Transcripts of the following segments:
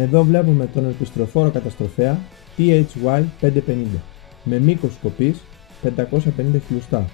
Εδώ βλέπουμε τον ελπιστροφόρο καταστροφέα THY-550 με μήκος σκοπής 550 χιλιοστά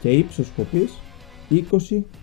και ύψος σκοπής 20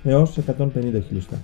έως 150 χιλιοστά.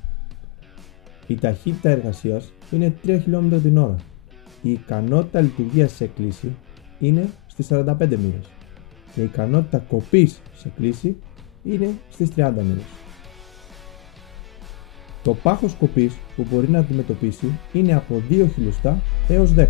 Η ταχύτητα εργασίας είναι 3 χιλιόμετρα την ώρα. Η ικανότητα λειτουργίας σε κλίση είναι στις 45 μοίρες και η ικανότητα κοπής σε κλίση είναι στις 30 μοίρες. Το πάχος κοπής που μπορεί να αντιμετωπίσει είναι από 2 χιλιοστά έως 10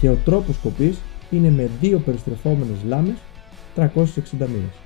και ο τρόπος κοπής είναι με 2 περιστρεφόμενες λάμες 360 μοίρες.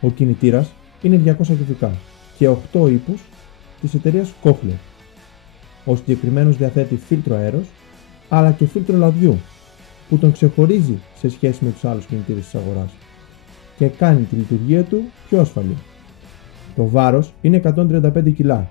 Ο κινητήρας είναι 200 κυβικά και 8 ύπους της εταιρείας Kohler. Ο συγκεκριμένος διαθέτει φίλτρο αέρος αλλά και φίλτρο λαδιού που τον ξεχωρίζει σε σχέση με τους άλλους κινητήρες της αγοράς και κάνει τη λειτουργία του πιο ασφαλή. Το βάρος είναι 135 κιλά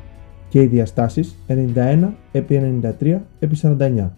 και οι διαστάσεις 91x93x49.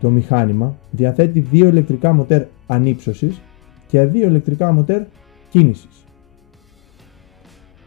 Το μηχάνημα διαθέτει 2 ηλεκτρικά μοτέρ ανύψωσης και 2 ηλεκτρικά μοτέρ κίνησης.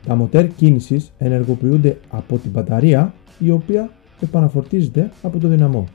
Τα μοτέρ κίνησης ενεργοποιούνται από την μπαταρία η οποία επαναφορτίζεται από το δυναμό.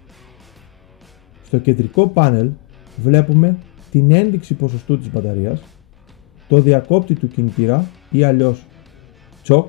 Στο κεντρικό πάνελ βλέπουμε την ένδειξη ποσοστού της μπαταρίας, το διακόπτη του κινητήρα ή αλλιώς choke,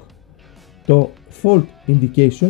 το fault indication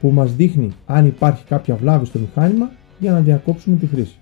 που μας δείχνει αν υπάρχει κάποια βλάβη στο μηχάνημα για να διακόψουμε τη χρήση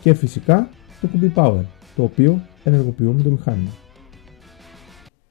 και φυσικά το κουμπί power, το οποίο ενεργοποιούμε το μηχάνημα.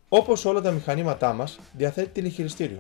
Όπως όλα τα μηχανήματά μας διαθέτει τηλεχειριστήριο.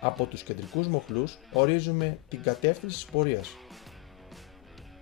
Από τους κεντρικούς μοχλούς ορίζουμε την κατεύθυνση της πορείας.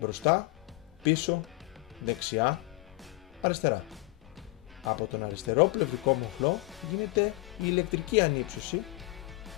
Μπροστά, πίσω, δεξιά, αριστερά. Από τον αριστερό πλευρικό μοχλό γίνεται η ηλεκτρική ανύψωση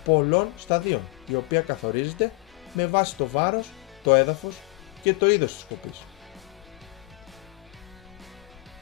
πολλών σταδίων, η οποία καθορίζεται με βάση το βάρος, το έδαφος και το είδος της κοπής.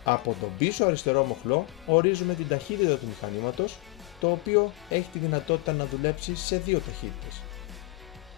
Από τον πίσω αριστερό μοχλό ορίζουμε την ταχύτητα του μηχανήματος, το οποίο έχει τη δυνατότητα να δουλέψει σε 2 ταχύτητες.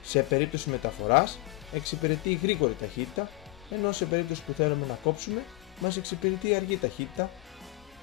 Σε περίπτωση μεταφοράς εξυπηρετεί η γρήγορη ταχύτητα, ενώ σε περίπτωση που θέλουμε να κόψουμε μας εξυπηρετεί η αργή ταχύτητα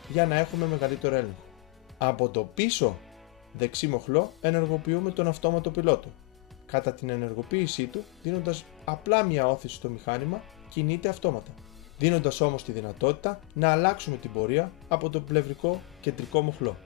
για να έχουμε μεγαλύτερο έλεγχο. Από το πίσω δεξί μοχλό ενεργοποιούμε τον αυτόματο πιλότο. Κατά την ενεργοποίησή του, δίνοντας απλά μια όθηση στο μηχάνημα, κινείται αυτόματα, δίνοντας όμως τη δυνατότητα να αλλάξουμε την πορεία από το πλευρικό κεντρικό μοχλό.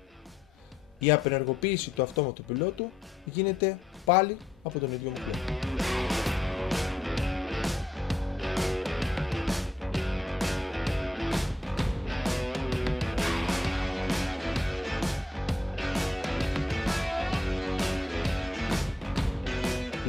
Η απενεργοποίηση του αυτόματου πιλότου γίνεται πάλι από τον ίδιο μοχλό.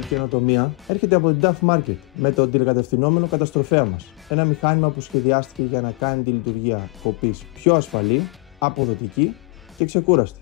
Η καινοτομία έρχεται από την DAF Market με τον τηλεκατευθυνόμενο καταστροφέα μας. Ένα μηχάνημα που σχεδιάστηκε για να κάνει τη λειτουργία κοπής πιο ασφαλή, αποδοτική και ξεκούραστη.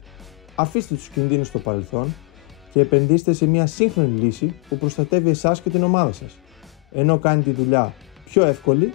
Αφήστε τους κινδύνους στο παρελθόν και επενδύστε σε μια σύγχρονη λύση που προστατεύει εσάς και την ομάδα σας. Ενώ κάνει τη δουλειά πιο εύκολη,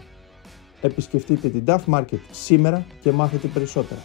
επισκεφτείτε την DAF Market σήμερα και μάθετε περισσότερα.